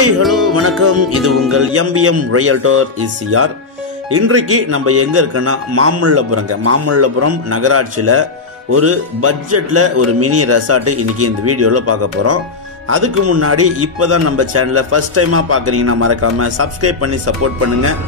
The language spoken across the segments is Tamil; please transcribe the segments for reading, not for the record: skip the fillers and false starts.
ஹாய் ஹலோ வணக்கம், இது உங்கள் எம்பிஎம் ரியல்டர் இசிஆர். இன்றைக்கு நம்ம எங்க இருக்கோன்னா மாமல்லபுரம் நகராட்சியில் ஒரு பட்ஜெட்டில் ஒரு மினி ரெசார்ட் இன்னைக்கு இந்த வீடியோவில் பார்க்க போகிறோம். அதுக்கு முன்னாடி இப்போதான் நம்ம சேனலை ஃபர்ஸ்ட் டைமாக பார்க்குறீங்கன்னா மறக்காமல் சப்ஸ்கிரைப் பண்ணி சப்போர்ட் பண்ணுங்கள்.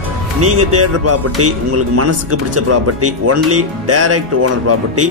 நீங்கள் தேடுற ப்ராப்பர்ட்டி, உங்களுக்கு மனசுக்கு பிடிச்ச property, only direct owner property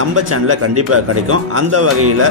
நம்ம சேனலில் கண்டிப்பாக கிடைக்கும். அந்த வகையில்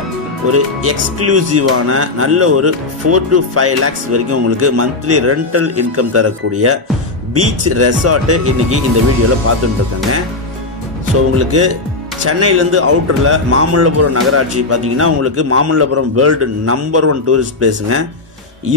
ஒரு எக்ஸ்க்ளூசிவான நல்ல ஒரு 4 to 5 lakhs வரைக்கும் உங்களுக்கு மந்த்லி ரெண்டல் இன்கம் தரக்கூடிய பீச் ரெசார்ட் இன்னைக்கு இந்த வீடியோவில் பார்த்துட்டு இருக்கேங்க. ஸோ உங்களுக்கு சென்னையிலேருந்து அவுட்டரில் மாமல்லபுரம் நகராட்சி பார்த்தீங்கன்னா உங்களுக்கு மாமல்லபுரம் வேர்ல்டு நம்பர் 1 டூரிஸ்ட் பிளேஸுங்க.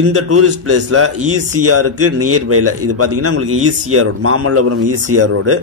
இந்த டூரிஸ்ட் பிளேஸில் இசிஆருக்கு நியர்பையில் இது பார்த்தீங்கன்னா உங்களுக்கு ECR road, Mamallapuram ECR road.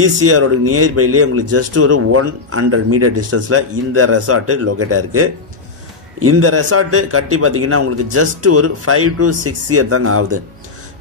ECR road நியர்பைலேயே உங்களுக்கு ஜஸ்ட் ஒரு 100 மீட்டர் டிஸ்டன்ஸில் இந்த ரெசார்ட் லொக்கேட் ஆயிருக்கு. இந்த ரெசார்ட் கட்டி பார்த்தீங்கன்னா உங்களுக்கு ஜஸ்ட் ஒரு 5 to 6 இயர் தாங்க ஆகுது.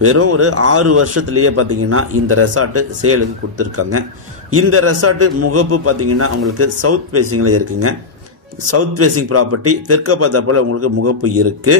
வெறும் ஒரு 6 வருஷத்துலேயே பார்த்தீங்கன்னா இந்த ரெசார்ட் சேலுக்கு கொடுத்துருக்காங்க. இந்த ரெசார்ட் முகப்பு பார்த்தீங்கன்னா உங்களுக்கு சவுத் ஃபேசிங்கில் இருக்குங்க. சவுத் ஃபேசிங் ப்ராப்பர்ட்டி தெற்க பார்த்தா போல உங்களுக்கு முகப்பு இருக்கு.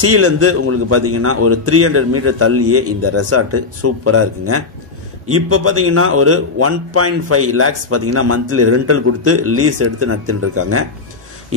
சீலேருந்து உங்களுக்கு பார்த்தீங்கன்னா ஒரு 300 மீட்டர் தள்ளியே இந்த ரெசார்ட் சூப்பராக இருக்குங்க. இப்போ பார்த்தீங்கன்னா ஒரு 1.5 lakhs பார்த்தீங்கன்னா மந்த்லி ரெண்டல் கொடுத்து லீஸ் எடுத்து நடத்திட்டு இருக்காங்க.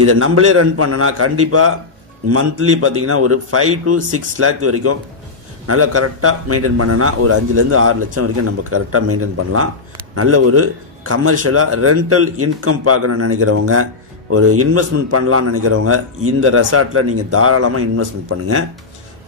இதை நம்மளே ரன் பண்ணனா கண்டிப்பாக மந்த்லி பார்த்தீங்கன்னா ஒரு 5 to 6 lakh வரைக்கும் நல்லா கரெக்டாக மெயின்டைன் பண்ணனா ஒரு 5 to 6 லட்சம் வரைக்கும் நம்ம கரெக்டாக மெயின்டைன் பண்ணலாம். நல்ல ஒரு கமர்ஷியலாக ரெண்டல் இன்கம் பார்க்கணும்னு நினைக்கிறவங்க, ஒரு இன்வெஸ்ட்மெண்ட் பண்ணலாம்னு நினைக்கிறவங்க இந்த ரெசார்ட்டில் நீங்கள் தாராளமாக இன்வெஸ்ட்மெண்ட் பண்ணுங்கள்.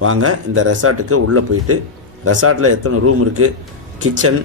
வாங்க இந்த ரெசார்ட்டுக்கு உள்ளே போயிட்டு ரெசார்ட்டில் எத்தனை ரூம் இருக்குது, kitchen,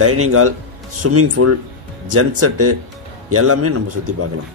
dining hall, swimming pool, genset எல்லாமே நம்ம சுற்றி பார்க்கலாம்.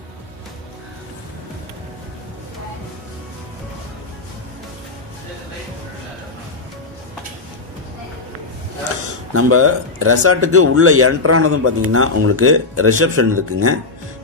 நம்ம ரெசார்ட்டுக்கு உள்ள என்ட்ரானதும் பார்த்தீங்கன்னா உங்களுக்கு ரிசப்ஷன் இருக்குங்க.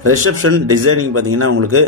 ரிசப்ஷன் டிசைனிங் பார்த்தீங்கன்னா உங்களுக்கு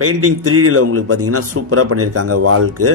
பெயிண்டிங் 3Dல உங்களுக்கு பார்த்தீங்கன்னா சூப்பராக பண்ணியிருக்காங்க வால்க்கு.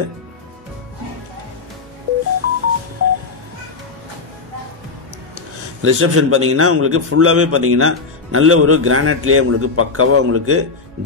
ரிசப்ஷன் பார்த்தீங்கன்னா உங்களுக்கு ஃபுல்லாகவே பார்த்தீங்கன்னா நல்ல ஒரு கிரானைட்லேயே உங்களுக்கு பக்காவாக உங்களுக்கு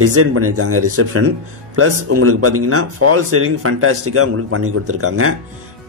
டிசைன் பண்ணியிருக்காங்க ரிசப்ஷன். ப்ளஸ் உங்களுக்கு பார்த்தீங்கன்னா ஃபால் சீலிங் ஃபேண்டாஸ்டிக்காக உங்களுக்கு பண்ணி கொடுத்துருக்காங்க.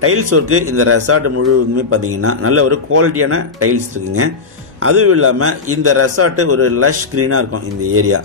டைல்ஸ் ஒர்க்கு இந்த ரெசார்ட் முழுவதுமே பார்த்தீங்கன்னா நல்ல ஒரு குவாலிட்டியான டைல்ஸ் இருக்குங்க. அதுவும் இல்லாமல் இந்த ரெசார்ட் ஒரு லஷ் க்ரீனாக இருக்கும். இந்த ஏரியா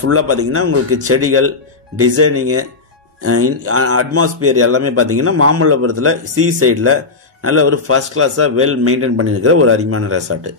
ஃபுல்லாக பார்த்தீங்கன்னா உங்களுக்கு செடிகள், டிசைனிங்கு, அட்மாஸ்பியர் எல்லாமே பார்த்தீங்கன்னா மாமல்லபுரத்தில் சீ சைடில் நல்ல ஒரு ஃபர்ஸ்ட் கிளாஸாக வெல் மெயின்டைன் பண்ணியிருக்கிற ஒரு அருமையான ரெசார்ட்.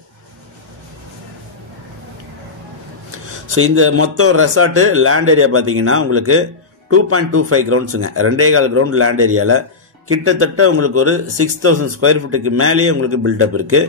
ஸோ இந்த மொத்தம் ரெசார்ட்டு லேண்ட் ஏரியா பார்த்தீங்கன்னா உங்களுக்கு 2.25 கிரவுண்ட்ஸுங்க. 2.25 கிரவுண்ட் லேண்ட் ஏரியாவில் கிட்டத்தட்ட உங்களுக்கு ஒரு 6000 ஸ்கொயர் ஃபீட்டுக்கு மேலேயே உங்களுக்கு பில்டப் இருக்கு.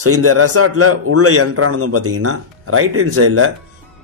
ஸோ இந்த ரெசார்ட்டில் உள்ள என்ட்ரானதும் பார்த்தீங்கன்னா ரைட் ஹேண்ட் சைடில்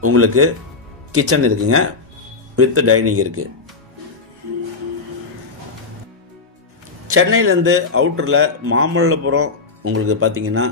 உங்களுக்கு கிச்சன் இருக்குங்க, வித் டைனிங் இருக்கு. சென்னையிலேருந்து அவுட்டரில் மாமல்லபுரம் உங்களுக்கு பார்த்தீங்கன்னா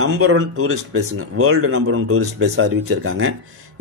நம்பர் 1 டூரிஸ்ட் பிளேஸுங்க, வேர்ல்டு நம்பர் 1 டூரிஸ்ட் பிளேஸாக அறிவிச்சிருக்காங்க.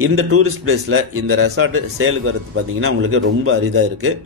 இந்த டூரிஸ்ட் பிளேஸில் இந்த ரெசார்ட் சேலுக்கு வரது பார்த்தீங்கன்னா உங்களுக்கு ரொம்ப அரிதாக இருக்குது.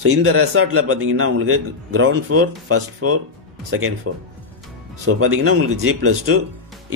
ஸோ இந்த ரெசார்ட்டில் பார்த்தீங்கன்னா உங்களுக்கு ground floor, first floor, second floor. So பார்த்தீங்கன்னா உங்களுக்கு G+2.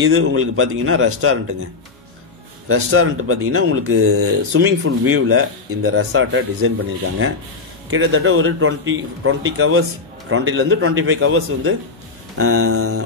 இது உங்களுக்கு பார்த்தீங்கன்னா ரெஸ்டாரண்ட்டுங்க. ரெஸ்டாரண்ட் பார்த்தீங்கன்னா உங்களுக்கு ஸ்விம்மிங் பூல் வியூவில் இந்த ரெசார்ட்டை டிசைன் பண்ணியிருக்காங்க. கிட்டத்தட்ட ஒரு 20 கவர்ஸ், 20லேருந்து 25 கவர்ஸ் வந்து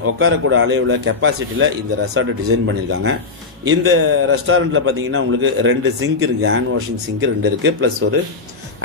உட்காரக்கூட அளவில் கெப்பாசிட்டியில் இந்த ரெசார்ட்டை டிசைன் பண்ணியிருக்காங்க. இந்த ரெஸ்டாரண்ட்டில் பார்த்தீங்கன்னா உங்களுக்கு 2 சிங்க் இருக்குது, ஹேண்ட் வாஷிங் சிங்க் 2 இருக்குது, ப்ளஸ் ஒரு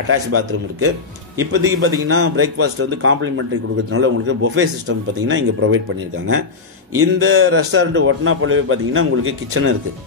அட்டாச் பாத்ரூம் இருக்குது. இப்போதைக்கு பார்த்தீங்கன்னா பிரேக்ஃபாஸ்ட் வந்து காம்ப்ளிமெண்ட்ரி கொடுக்கறதுனால உங்களுக்கு பொஃபே சிஸ்டம் பார்த்தீங்கன்னா இங்கே ப்ரொவைட் பண்ணியிருக்காங்க. இந்த ரெஸ்டாரண்ட் ஒட்டினா போலவே பார்த்தீங்கன்னா உங்களுக்கு கிச்சனும் இருக்குது.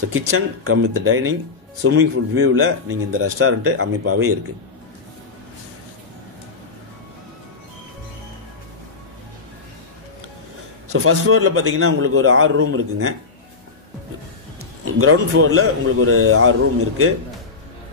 So kitchen come with dining, swimming pool வியூவில் நீங்கள் இந்த ரெஸ்டாரண்ட்டு அமைப்பாகவே இருக்குது. ஸோ ஃபர்ஸ்ட் ஃப்ளோரில் பார்த்தீங்கன்னா உங்களுக்கு ஒரு 6 ரூம் இருக்குங்க. கிரவுண்ட் ஃப்ளோரில் உங்களுக்கு ஒரு 6 ரூம் இருக்குது.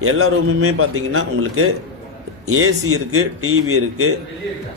எல்லா ரூமுமே பார்த்தீங்கன்னா உங்களுக்கு ஏசி இருக்குது, டிவி இருக்குது.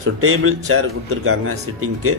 ஸோ டேபிள், சேர் கொடுத்துருக்காங்க சிட்டிங்க்கு.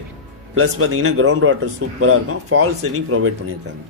ப்ளஸ் பார்த்தீங்கன்னா கிரவுண்ட் வாட்டர் சூப்பராக இருக்கும், ஃபால் சீலிங் ப்ரொவைட் பண்ணியிருக்காங்க.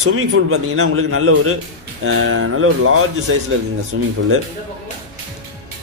ஸ்விம்மிங் பூல் பார்த்தீங்கன்னா உங்களுக்கு நல்ல ஒரு லார்ஜ் சைஸில் இருக்குங்க ஸ்விம்மிங் பூலு.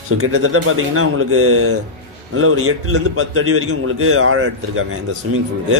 ஸோ கிட்டத்தட்ட பார்த்தீங்கன்னா உங்களுக்கு நல்ல ஒரு 8லேருந்து 10 அடி வரைக்கும் உங்களுக்கு ஆழம் எடுத்திருக்காங்க இந்த ஸ்விம்மிங் பூலுக்கு.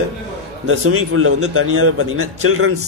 இந்த ஸ்விம்மிங் பூலில் வந்து தனியாகவே பார்த்தீங்கன்னா சில்ட்ரன்ஸ்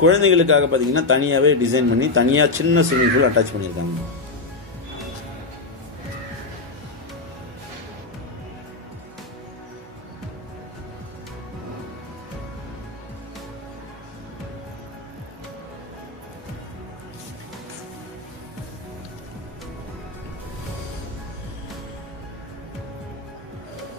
குழந்தைகளுக்காக பார்த்தீங்கன்னா தனியாகவே டிசைன் பண்ணி தனியாக சின்ன ஸ்விம்மிங் பூல் அட்டாச் பண்ணியிருக்காங்க.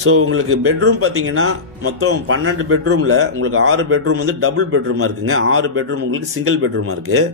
ஸோ உங்களுக்கு பெட்ரூம் பார்த்தீங்கன்னா மொத்தம் 12 பெட்ரூமில் உங்களுக்கு 6 பெட்ரூம் வந்து டபுள் பெட்ரூமாக இருக்குங்க. 6 பெட்ரூம் உங்களுக்கு சிங்கிள் பெட்ரூமாக இருக்குது.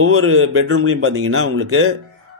ஒவ்வொரு பெட்ரூம்லையும் பார்த்தீங்கன்னா உங்களுக்கு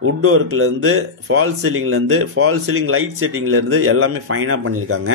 வுட் ஒர்க்லேருந்து ஃபால் சீலிங் லைட் செட்டிங்லேருந்து எல்லாமே ஃபைனாக பண்ணியிருக்காங்க.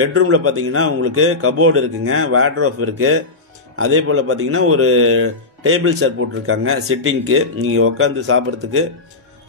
பெட்ரூமில் பார்த்தீங்கன்னா உங்களுக்கு கபோர்டு இருக்குங்க, வார்ட்ரோப் இருக்குது. அதே போல் பார்த்தீங்கன்னா ஒரு டேபிள் சேர் போட்டிருக்காங்க சிட்டிங்க்கு, நீங்கள் உட்காந்து சாப்பிட்றதுக்கு.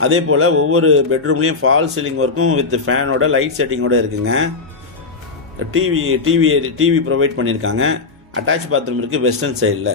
அதே போல் ஒவ்வொரு பெட்ரூம்லேயும் ஃபால் சீலிங் ஒர்க்கும் வித் ஃபேனோட லைட் செட்டிங்கோட இருக்குங்க. டிவி ப்ரொவைட் பண்ணியிருக்காங்க. அட்டாச் பாத்ரூம் இருக்குது வெஸ்டர்ன் சைடில்.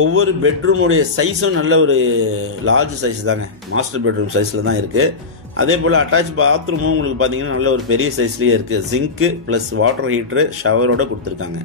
ஒவ்வொரு பெட்ரூமுடைய சைஸும் நல்ல ஒரு லார்ஜ் சைஸ் தாங்க, மாஸ்டர் பெட்ரூம் சைஸில் தான் இருக்குது. அதே போல் அட்டாச் பாத்ரூமும் உங்களுக்கு பார்த்தீங்கன்னா நல்ல ஒரு பெரிய சைஸ்லேயே இருக்குது. ஜிங்க்கு ப்ளஸ் வாட்டர் ஹீட்ரு ஷவரோட கொடுத்துருக்காங்க.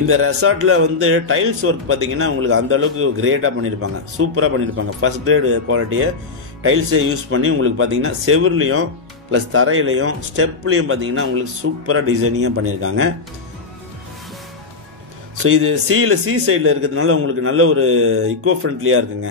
இந்த ரெசார்ட்டில் வந்து டைல்ஸ் ஒர்க் பார்த்தீங்கன்னா உங்களுக்கு அந்த அளவுக்கு கிரேட்டாக பண்ணியிருப்பாங்க, சூப்பராக பண்ணியிருப்பாங்க. ஃபர்ஸ்ட் கிரேடு குவாலிட்டியை டைல்ஸை யூஸ் பண்ணி உங்களுக்கு பார்த்தீங்கன்னா செவர்லையும் ப்ளஸ் தரையிலையும் ஸ்டெப்லையும் பார்த்தீங்கன்னா உங்களுக்கு சூப்பராக டிசைனிங்காக பண்ணியிருக்காங்க. ஸோ இது சி சைடில் இருக்கிறதுனால உங்களுக்கு நல்ல ஒரு இக்கோ ஃப்ரெண்ட்லியாக இருக்குங்க.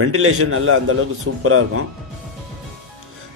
வென்டிலேஷன் நல்லா அந்தளவுக்கு சூப்பராக இருக்கும்.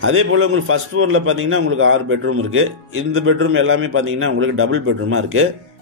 அதே போல் உங்களுக்கு ஃபர்ஸ்ட் ஃப்ளோரில் பார்த்தீங்கன்னா உங்களுக்கு 6 பெட்ரூம் இருக்குது. இந்த பெட்ரூம் எல்லாமே பார்த்தீங்கன்னா உங்களுக்கு டபுள் பெட்ரூமாக இருக்குது.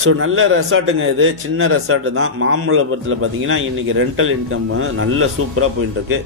ஸோ நல்ல ரெசார்ட்டுங்க, இது சின்ன ரெசார்ட்டு தான். மாமல்லபுரத்தில் பார்த்தீங்கன்னா இன்றைக்கி ரெண்டல் இன்கம் நல்ல சூப்பராக போயிட்டு இருக்கு.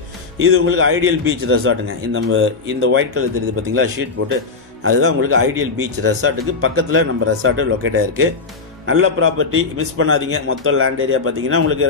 இது உங்களுக்கு ஐடியல் பீச் ரெசார்ட்டுங்க. இந்த ஒயிட் கலர் தெரியுது பார்த்தீங்களா ஷீட் போட்டு, அதுதான் உங்களுக்கு ஐடியல் பீச் ரெசார்ட்டுக்கு பக்கத்தில் நம்ம ரெசார்ட்டு லொக்கேட் ஆகிருக்கு. நல்ல ப்ராப்பர்ட்டி, மிஸ் பண்ணாதீங்க. மொத்தம் லேண்ட் ஏரியா பார்த்தீங்கன்னா உங்களுக்கு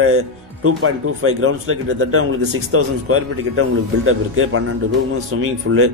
2.25 கிரவுண்ட்ஸில் கிட்டத்தட்ட உங்களுக்கு 6000 ஸ்கொயர் ஃபீட் கிட்ட உங்களுக்கு பில்டப் இருக்குது. 12 room, swimming full,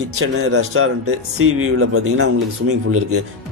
kitchen, restaurant, C வியூவில் பார்த்தீங்கன்னா உங்களுக்கு ஸ்விம்மிங் ஃபுல் இருக்குது.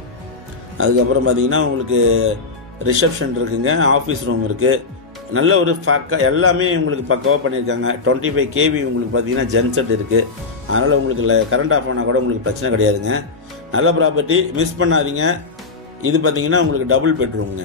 அதுக்கப்புறம் பார்த்தீங்கன்னா உங்களுக்கு ரிசப்ஷன் இருக்குங்க, ஆஃபீஸ் ரூம் இருக்குது. நல்ல ஒரு எல்லாமே உங்களுக்கு பக்காவாக பண்ணியிருக்காங்க. 25 kV உங்களுக்கு பார்த்தீங்கன்னா ஜென்செட் இருக்குது. அதனால் உங்களுக்கு கரண்ட் ஆஃப் ஆனால் கூட உங்களுக்கு பிரச்சனை கிடையாதுங்க. நல்ல ப்ராப்பர்ட்டி, மிஸ் பண்ணாதீங்க. இது பார்த்தீங்கன்னா உங்களுக்கு டபுள் பெட்ரூம்ங்க.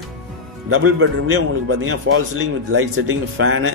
டபுள் பெட்ரூம்லேயே உங்களுக்கு பார்த்தீங்கன்னா fall ceiling with light setting, fan,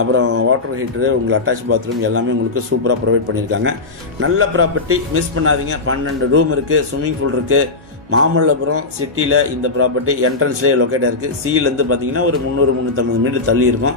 அப்புறம் வாட்டர் ஹீட்டரு, உங்களுக்கு அட்டாச் பாத்ரூம் எல்லாமே உங்களுக்கு சூப்பராக ப்ரொவைட் பண்ணியிருக்காங்க. நல்ல ப்ராப்பர்ட்டி, மிஸ் பண்ணாதீங்க. 12 ரூம் இருக்குது, ஸ்விம்மிங் பூல் இருக்குது. மாமல்லபுரம் சிட்டியில் இந்த ப்ராப்பர்ட்டி என்ட்ரன்ஸ்லேயே லொக்கேட்டாக இருக்குது. சியிலேருந்து பார்த்தீங்கன்னா ஒரு 300-350 மீட்டர் தள்ளி இருக்கும்.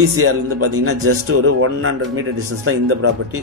ஈசிஆர்லேருந்து பார்த்தீங்கன்னா ஜஸ்ட் ஒரு 100 மீட்டர் டிஸ்டன்ஸில் இந்த ப்ராப்பர்ட்டி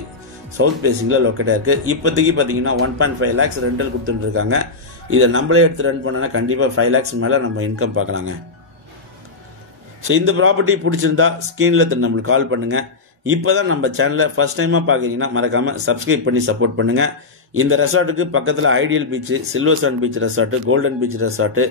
சவுத் பேசிங்கில் லொக்கேட்டாக இருக்குது. இப்போதைக்கு பார்த்தீங்கன்னா 1.5 lakhs ரெண்டல் கொடுத்துட்டு இருக்காங்க. இதை நம்மளே எடுத்து ரன் பண்ணனா கண்டிப்பாக 5 lakhs மேலே நம்ம இன்கம் பார்க்கலாங்க. ஸோ இந்த ப்ராப்பர்ட்டி பிடிச்சிருந்தா ஸ்க்ரீனில் நம்மளுக்கு கால் பண்ணுங்கள். இப்போ தான் நம்ம சேனலை ஃபர்ஸ்ட் டைமாக பார்க்குறீங்கன்னா மறக்காமல் சப்ஸ்கிரைப் பண்ணி சப்போர்ட் பண்ணுங்கள். இந்த ரெசார்ட்டுக்கு பக்கத்தில் ideal beach, silver sand beach resort, golden beach resort,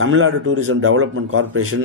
Tamil Nadu tourism development corporation,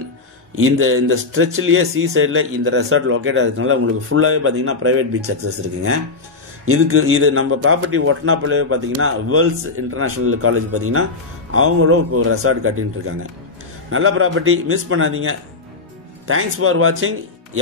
இந்த ஸ்ட்ரெச்சிலேயே சி சைடில் இந்த ரெசார்ட் லொக்கேட் ஆகிறதுனால உங்களுக்கு ஃபுல்லாகவே பார்த்தீங்கன்னா ப்ரைவேட் பீச் அக்சஸ் இருக்குங்க. இது நம்ம ப்ராப்பர்ட்டி ஒட்டனாப்பிள்ளையே பார்த்தீங்கன்னா வேர்ல்ட்ஸ் இன்டர்நேஷனல் காலேஜ் பார்த்தீங்கன்னா அவங்களும் இப்போ ரெசார்ட் கட்டின்னு இருக்காங்க. நல்ல ப்ராப்பர்ட்டி, மிஸ் பண்ணாதீங்க. தேங்க்ஸ் ஃபார் வாட்சிங்.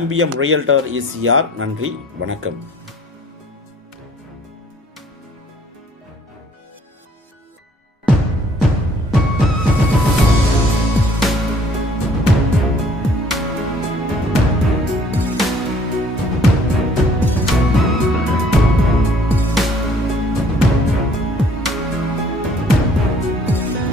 MBM Realtor is your நன்றி, வணக்கம்.